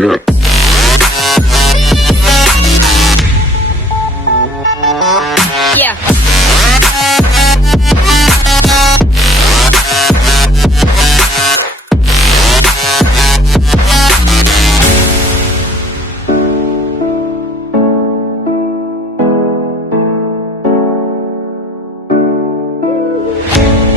Yeah.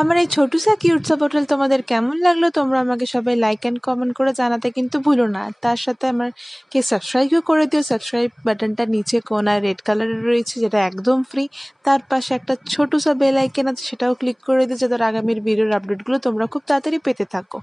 আমার এই ছোটু সা কিউট সা হোটেল তোমাদের কেমন লাগলো? তোমরা আমাকে সবাই লাইক অ্যান্ড কমেন্ট করে জানাতে কিন্তু ভুলো না। তার সাথে আমাকে সাবস্ক্রাইবও করে দিও। সাবস্ক্রাইব বাটনটা নিচে কোনায় রেড কালারের রয়েছে, যেটা একদম ফ্রি। তার পাশে একটা ছোটু সা বেল আইকন আছে, সেটাও ক্লিক করে দিও, যাতে আগামীর ভিডিওর আপডেটগুলো তোমরা খুব তাড়াতাড়ি পেতে থাকো।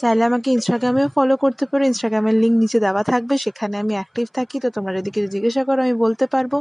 চাইলে আমাকে ইনস্টাগ্রামেও ফলো করতে পারো, ইনস্টাগ্রামের লিঙ্ক নিচে দেওয়া থাকবে, সেখানে আমি অ্যাক্টিভ থাকি। তো তোমরা যদি কিছু জিজ্ঞাসা করো আমি বলতে পারবো।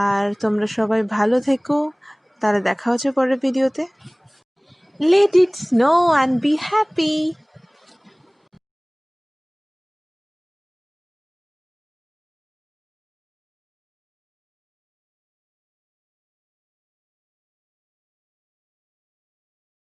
আর তোমরা সবাই ভালো থেকো, তাহলে দেখা হচ্ছে পরের ভিডিওতে। Let it snow and be happy.